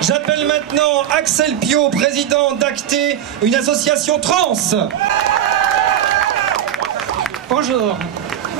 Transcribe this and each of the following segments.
J'appelle maintenant Axel Piot, président d'Acté, une association trans. Bonjour.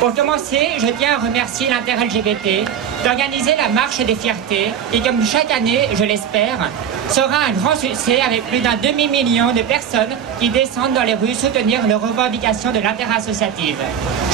Pour commencer, je tiens à remercier l'Inter-LGBT d'organiser la Marche des Fiertés qui, comme chaque année, je l'espère, sera un grand succès avec plus d'un demi-million de personnes qui descendent dans les rues soutenir les revendications de l'interassociative.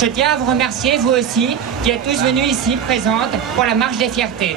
Je tiens à vous remercier, vous aussi, qui êtes tous venus ici présentes pour la Marche des Fiertés.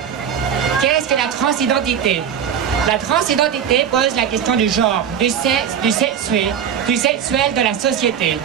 Qu'est-ce que la transidentité? La transidentité pose la question du genre, du sexe, du sexuel de la société.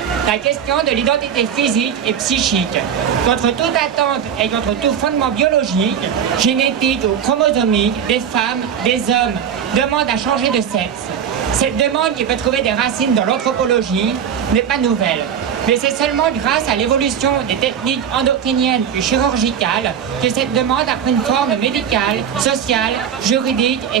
La question de l'identité physique et psychique. Contre toute attente et contre tout fondement biologique, génétique ou chromosomique, des femmes, des hommes demandent à changer de sexe. Cette demande, qui peut trouver des racines dans l'anthropologie, n'est pas nouvelle. Mais c'est seulement grâce à l'évolution des techniques endocriniennes puis chirurgicales que cette demande a pris une forme médicale, sociale, juridique et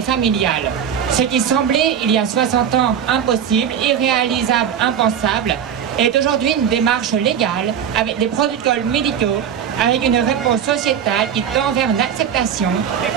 familiale. Ce qui semblait, il y a 60 ans, impossible, irréalisable, impensable, est aujourd'hui une démarche légale, avec des protocoles médicaux, avec une réponse sociétale qui tend vers une acceptation,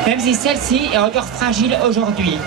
même si celle-ci est encore fragile aujourd'hui.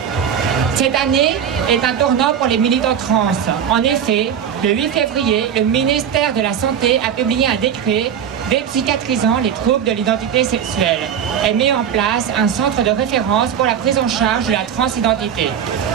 Cette année est un tournant pour les militants trans. En effet, le 8 février, le ministère de la Santé a publié un décret dépsychiatrisant les troubles de l'identité sexuelle et met en place un centre de référence pour la prise en charge de la transidentité.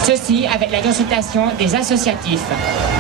Ceci avec la consultation des associatifs.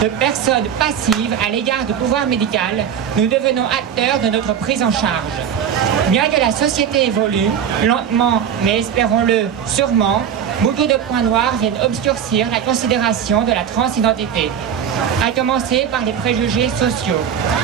De personnes passives à l'égard du pouvoir médical, nous devenons acteurs de notre prise en charge. Bien que la société évolue, lentement, mais espérons-le sûrement, beaucoup de points noirs viennent obscurcir la considération de la transidentité, à commencer par les préjugés sociaux.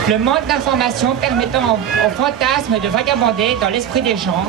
Le manque d'informations permettant au fantasme de vagabonder dans l'esprit des gens,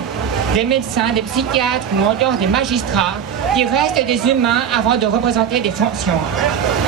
des médecins, des psychiatres ou encore des magistrats qui restent des humains avant de représenter des fonctions.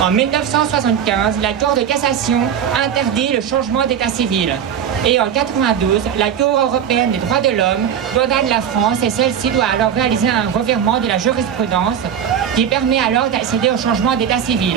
En 1975, la Cour de cassation interdit le changement d'état civil. Et en 1992, la Cour européenne des droits de l'homme condamne la France et celle-ci doit alors réaliser un revirement de la jurisprudence qui permet alors d'accéder au changement d'état civil.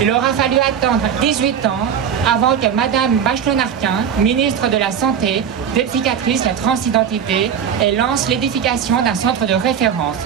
Il aura fallu attendre 18 ans avant que Madame Bachelot-Narquin, ministre de la Santé, dépsychiatrise la transidentité et lance l'édification d'un centre de référence,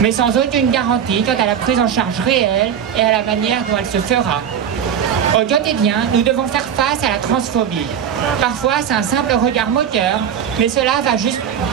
mais sans aucune garantie quant à la prise en charge réelle et à la manière dont elle se fera. Au quotidien, nous devons faire face à la transphobie. Parfois, c'est un simple regard moqueur, mais cela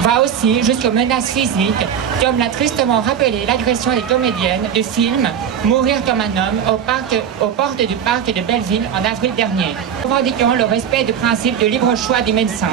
va aussi jusqu'aux menaces physiques, comme l'a tristement rappelé l'agression des comédiennes du film Mourir comme un homme aux portes du parc de Belleville en avril dernier. Nous revendiquons le respect du principe de libre choix du médecin.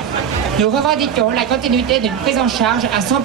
Nous revendiquons la continuité d'une prise en charge à 100%,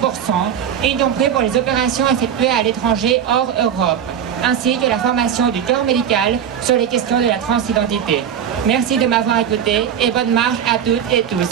y compris pour les opérations effectuées à l'étranger hors Europe, ainsi que la formation du corps médical sur les questions de la transidentité. Merci de m'avoir écouté et bonne marche à toutes et tous.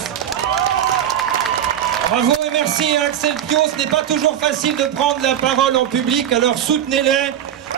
Bravo et merci à Axel Piot. Ce n'est pas toujours facile de prendre la parole en public, alors soutenez-les.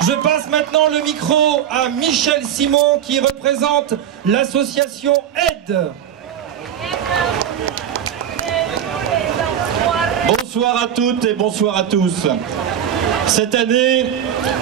Je passe maintenant le micro à Michel Simon qui représente l'association Aide. Bonsoir à toutes et bonsoir à tous. Cette année,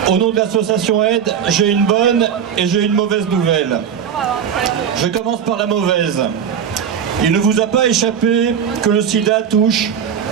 au nom de l'association Aide, j'ai une bonne et j'ai une mauvaise nouvelle. Je commence par la mauvaise. Il ne vous a pas échappé que le sida touche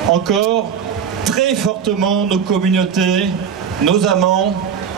encore très fortement nos communautés, nos amants,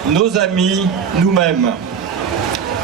nos amis, nous-mêmes.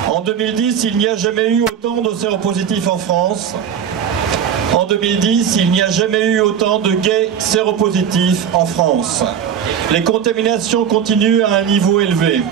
En 2010, il n'y a jamais eu autant de séropositifs en France. En 2010, il n'y a jamais eu autant de gays séropositifs en France. Les contaminations continuent à un niveau élevé.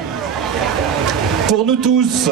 Pour nous tous,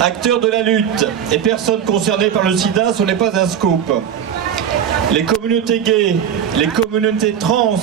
acteurs de la lutte et personnes concernées par le sida, ce n'est pas un scoop. Les communautés gays, les communautés trans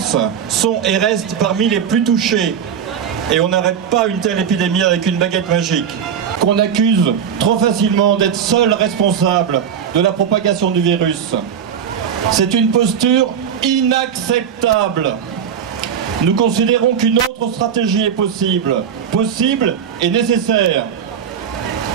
sont et restent parmi les plus touchées. Et on n'arrête pas une telle épidémie avec une baguette magique, qu'on accuse trop facilement d'être seul responsable de la propagation du virus. C'est une posture inacceptable. Nous considérons qu'une autre stratégie est possible et nécessaire.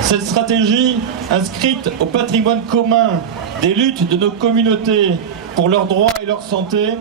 Cette stratégie, inscrite au patrimoine commun des luttes de nos communautés pour leurs droits et leur santé,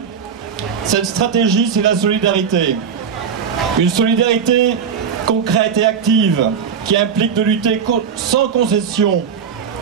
cette stratégie, c'est la solidarité. Une solidarité concrète et active qui implique de lutter sans concession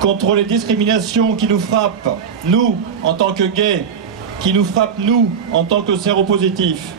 contre les discriminations qui nous frappent, nous, en tant que gays, qui nous frappent, nous, en tant que séropositifs.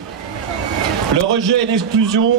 Le rejet et l'exclusion,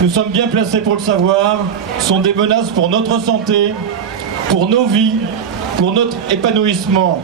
nous sommes bien placés pour le savoir, sont des menaces pour notre santé, pour nos vies, pour notre épanouissement.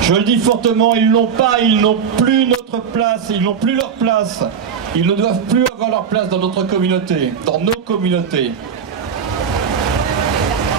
Je le dis fortement, ils n'ont plus notre place, ils n'ont plus leur place. Ils ne doivent plus avoir leur place dans notre communauté, dans nos communautés.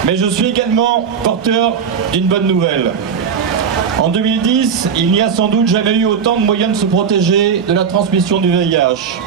Mais je suis également porteur d'une bonne nouvelle. En 2010, il n'y a sans doute jamais eu autant de moyens de se protéger de la transmission du VIH.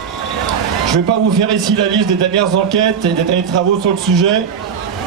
Je ne vais pas vous faire ici la liste des dernières enquêtes et des derniers travaux sur le sujet,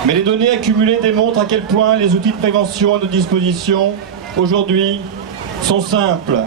mais les données accumulées démontrent à quel point les outils de prévention à notre disposition aujourd'hui sont simples,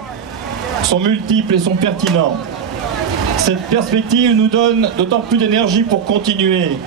sont multiples et sont pertinents. Cette perspective nous donne d'autant plus d'énergie pour continuer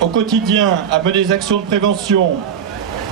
au quotidien à mener des actions de prévention,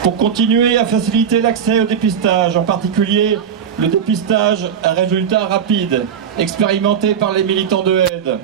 pour continuer à faciliter l'accès au dépistage, en particulier le dépistage à résultats rapides, expérimenté par les militants de aide.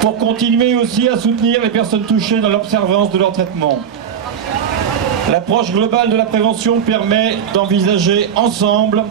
Pour continuer aussi à soutenir les personnes touchées dans l'observance de leur traitement. L'approche globale de la prévention permet d'envisager ensemble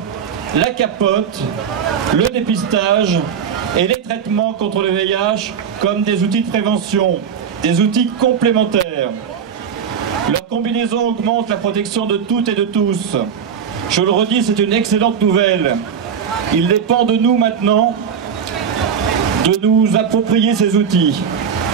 la capote, le dépistage et les traitements contre le VIH comme des outils de prévention, des outils complémentaires. Leur combinaison augmente la protection de toutes et de tous. Je le redis, c'est une excellente nouvelle. Il dépend de nous maintenant de nous approprier ces outils.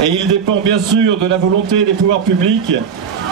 Et il dépend bien sûr de la volonté des pouvoirs publics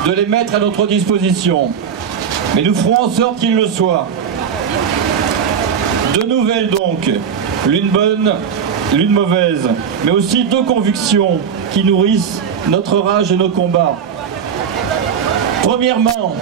de les mettre à notre disposition. Mais nous ferons en sorte qu'ils le soient. Deux nouvelles donc, l'une bonne, l'une mauvaise, mais aussi deux convictions qui nourrissent notre rage et nos combats. Premièrement,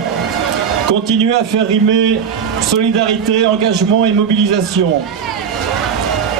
continuer à faire rimer solidarité, engagement et mobilisation.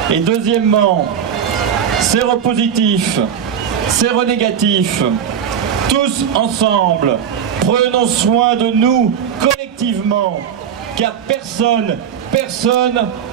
Et deuxièmement, séropositif, séronégatif, tous ensemble, prenons soin de nous collectivement, car personne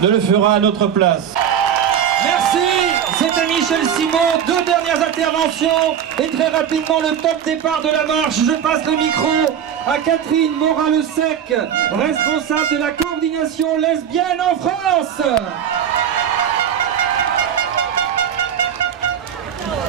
ne le fera à notre place. Merci, c'était Michel Simon. Deux dernières interventions et très rapidement le top départ de la marche. Je passe le micro à Catherine Morin-Le-Sec, responsable de la coordination lesbienne en France.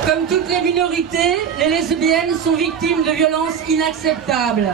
Comme toutes les minorités, les lesbiennes sont victimes de violences inacceptables.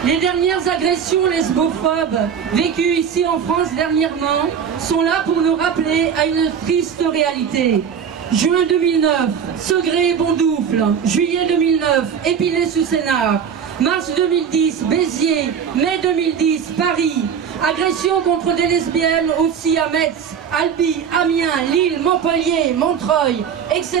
Les dernières agressions lesbophobes vécues ici en France dernièrement sont là pour nous rappeler à une triste réalité. Juin 2009, Segré et Bondoufle. Juillet 2009, Épinay-sous-Sénart. Mars 2010, Béziers. Mai 2010, Paris. Agressions contre des lesbiennes aussi à Metz, Albi, Amiens, Lille, Montpellier, Montreuil, etc.,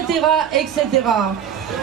etc.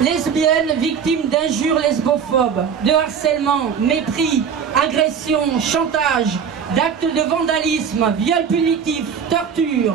Lesbiennes victimes d'injures lesbophobes, de harcèlement, mépris, agressions, chantage, d'actes de vandalisme, viols punitifs, torture.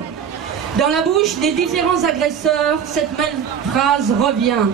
Dans la bouche des différents agresseurs, cette même phrase revient.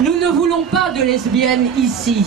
Nous ne voulons pas de lesbiennes ici.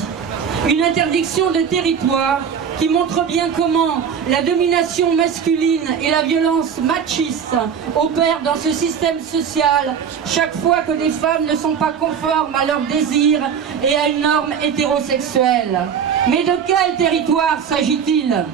Une interdiction de territoire qui montre bien comment la domination masculine et la violence machiste opèrent dans ce système social chaque fois que les femmes ne sont pas conformes à leurs désirs et à une norme hétérosexuelle. Mais de quel territoire s'agit-il ?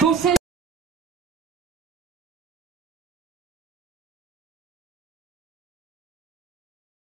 Pour